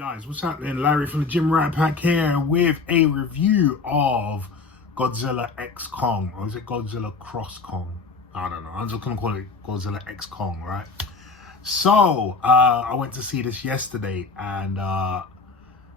Guys, what's happening? Larry from the Gym Rat Pack here with a review of Godzilla X Kong, or is it Godzilla Cross Kong? I don't know. I'm just gonna call it Godzilla X Kong, right? So I went to see this yesterday, and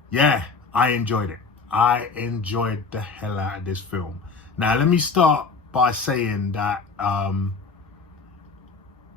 yeah, I enjoyed it. I enjoyed the hell out of this film. Now, let me start by saying that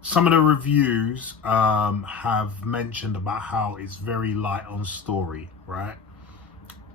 some of the reviews have mentioned about how it's very light on story, right?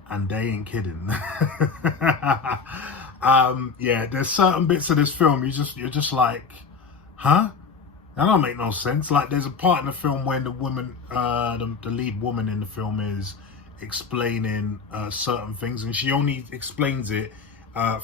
And they ain't kidding. Yeah, there's certain bits of this film you're just like, huh? That don't make no sense. Like, there's a part in the film when the woman, the lead woman in the film is explaining certain things, and she only explains it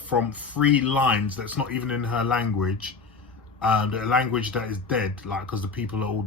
from 3 lines that's not even in her language. The language that is dead, like, because the people are all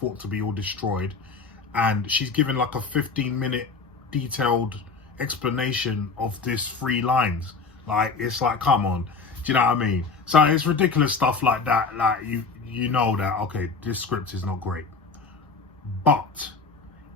thought to be all destroyed, and she's given like a 15-minute detailed explanation of this 3 lines. Like, it's like, come on, do you know what I mean? So it's ridiculous stuff like that. Like, you know that, okay, this script is not great. But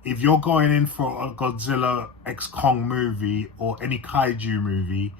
if you're going in for a Godzilla X Kong movie or any kaiju movie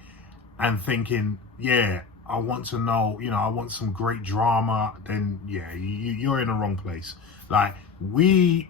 and thinking, yeah, I want to know, I want some great drama, then yeah, you're in the wrong place. Like, we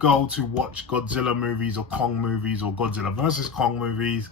go to watch Godzilla movies or Kong movies or Godzilla versus Kong movies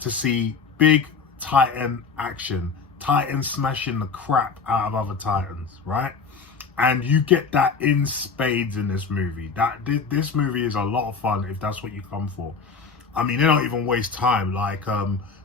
to see big Titan action, Titan smashing the crap out of other Titans, right? And you get that in spades in this movie. This movie is a lot of fun if that's what you come for. I mean, they don't even waste time. Like,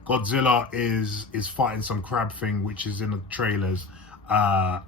Godzilla is fighting some crab thing, which is in the trailers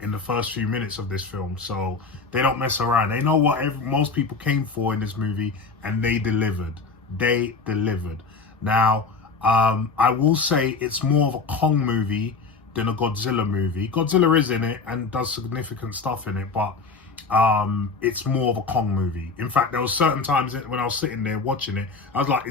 in the first few minutes of this film. So they don't mess around. They know what most people came for in this movie, and they delivered. They delivered. Now, I will say it's more of a Kong movie than a Godzilla movie. Godzilla is in it and does significant stuff in it, but it's more of a Kong movie. In fact, there were certain times when I was sitting there watching it, I was like,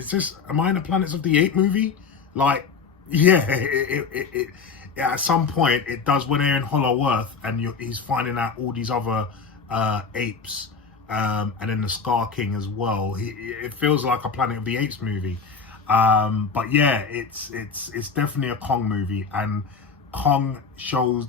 am I in the Planets of the Apes movie? Like, yeah, it at some point it does, when they're in Hollow Earth and he's finding out all these other apes, and then the Scar King as well. It feels like a Planet of the Apes movie. But yeah, it's definitely a Kong movie, and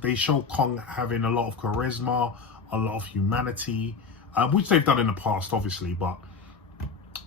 they show Kong having a lot of charisma, a lot of humanity, which they've done in the past, obviously, but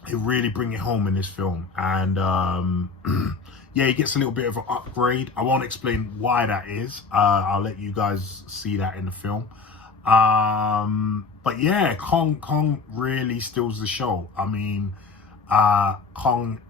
they really bring it home in this film. And yeah, he gets a little bit of an upgrade. I won't explain why that is. I'll let you guys see that in the film. But yeah, Kong really steals the show. I mean, Kong,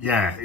yeah,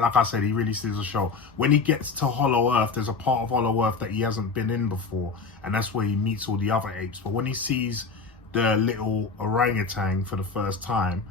like I said, he really steals the show. When he gets to Hollow Earth, there's a part of Hollow Earth that he hasn't been in before, and that's where he meets all the other apes. But when he sees the little orangutan for the first time,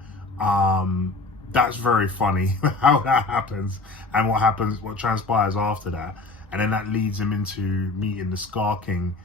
that's very funny how that happens, and what transpires after that. And then that leads him into meeting the Scar King,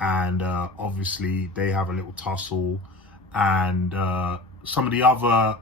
and obviously they have a little tussle, and some of the other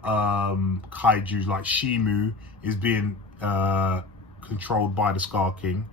kaijus, like Shimu, is being controlled by the Scar King,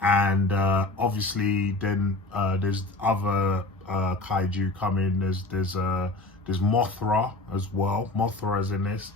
and obviously then there's other kaiju coming. There's Mothra as well. Mothra is in this.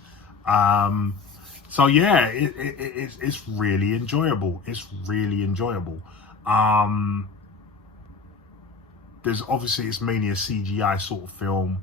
So yeah, it's really enjoyable. It's really enjoyable. There's obviously, it's mainly a CGI sort of film,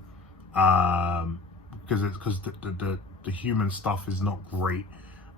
because the human stuff is not great,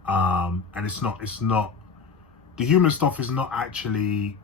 and it's not the human stuff is not actually,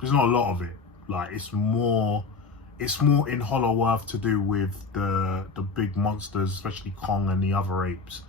there's not a lot of it. Like, it's more in Hollow Earth to do with the big monsters, especially Kong and the other apes.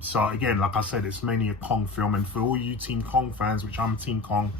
So again, like I said, it's mainly a Kong film, and for all you Team Kong fans, which I'm Team Kong,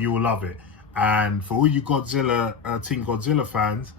you will love it. And for all you Godzilla, Team Godzilla fans,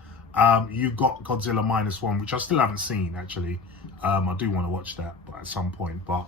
you got Godzilla -1, which I still haven't seen, actually. I do want to watch that, but at some point. But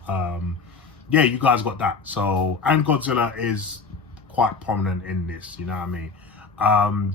yeah, you guys got that. So, and Godzilla is quite prominent in this, you know what I mean?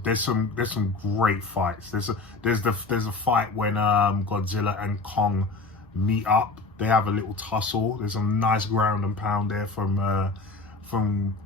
There's some great fights. There's a fight when Godzilla and Kong meet up. They have a little tussle. There's some nice ground and pound there from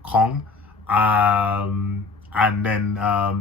Kong. And then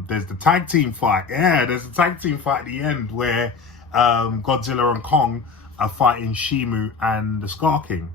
there's the tag team fight. Yeah, there's a tag team fight at the end where Godzilla and Kong are fighting Shimu and the Scar King.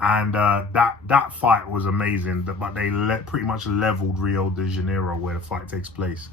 And that fight was amazing. But they pretty much leveled Rio de Janeiro where the fight takes place.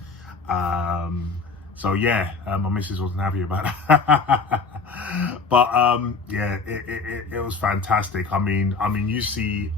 So yeah, my missus wasn't happy about that. But yeah, it was fantastic. I mean, you see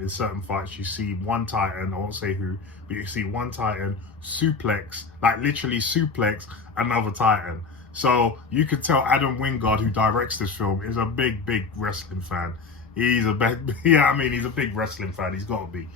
in certain fights, you see one Titan, I won't say who, but you see one Titan suplex, like literally suplex another Titan. So you could tell Adam Wingard, who directs this film, is a big wrestling fan. He's a big, yeah, I mean, he's a big wrestling fan. He's got to be.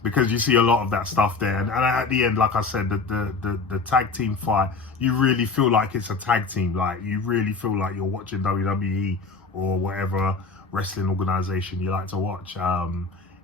Because you see a lot of that stuff there, and at the end, like I said, the tag team fight, you really feel like it's a tag team. Like you really feel like you're watching WWE or whatever wrestling organization you like to watch.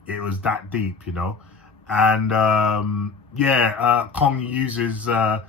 It was that deep, you know. And yeah, Kong uses the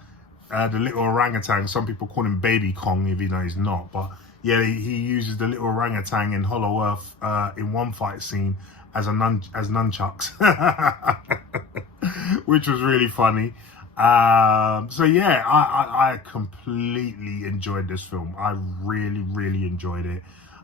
little orangutan. Some people call him Baby Kong, even though he's not. But yeah, he uses the little orangutan in Hollow Earth in one fight scene as nunchucks, which was really funny. So yeah, I completely enjoyed this film. I really enjoyed it.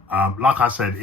Like I said,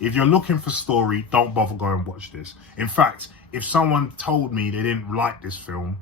if you're looking for story, don't bother going and watch this. In fact, if someone told me they didn't like this film,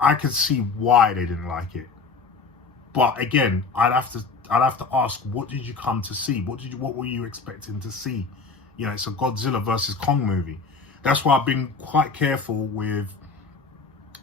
I could see why they didn't like it. But again, I'd have to ask, what did you come to see? What were you expecting to see? You know, it's a Godzilla versus Kong movie. That's why I've been quite careful with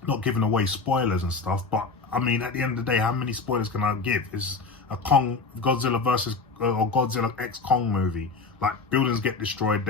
not giving away spoilers and stuff. But I mean, at the end of the day, how many spoilers can I give? It's a Godzilla versus or Godzilla X Kong movie. Like buildings get destroyed,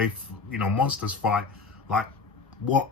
monsters fight. Like what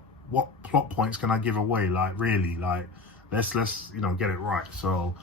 plot points can I give away? Like really, like let's get it right. So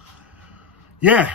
yeah,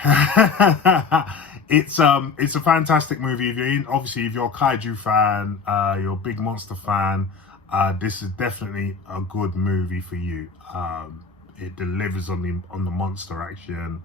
it's a fantastic movie. If you're a kaiju fan, you're a big monster fan, this is definitely a good movie for you. It delivers on the monster action,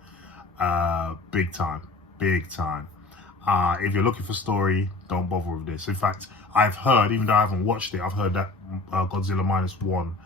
big time. If you're looking for story, don't bother with this. In fact, I've heard, even though I haven't watched it, I've heard that Godzilla -1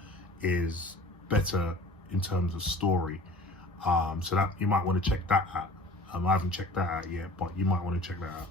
is better in terms of story. So that you might want to check that out. I haven't checked that out yet, but you might want to check that out.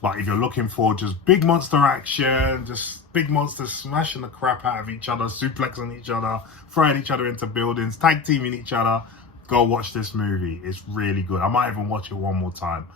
But if you're looking for just big monster action, just big monsters smashing the crap out of each other, suplexing each other, throwing each other into buildings, tag teaming each other, go watch this movie. It's really good. I might even watch it one more time.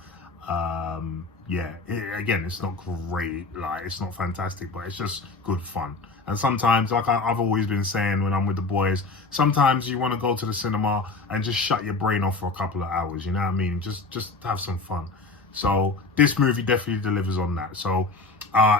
Yeah, again, it's not great, like it's not fantastic, but it's just good fun. And sometimes, like I've always been saying when I'm with the boys, sometimes you want to go to the cinema and just shut your brain off for a couple of hours, you know what I mean? Just have some fun. So this movie definitely delivers on that. So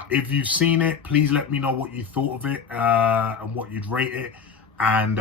if you've seen it, please let me know what you thought of it and what you'd rate it. And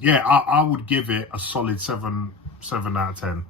yeah, I would give it a solid 7 out of 10.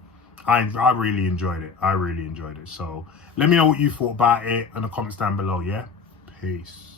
I really enjoyed it. So let me know what you thought about it in the comments down below, yeah? Peace.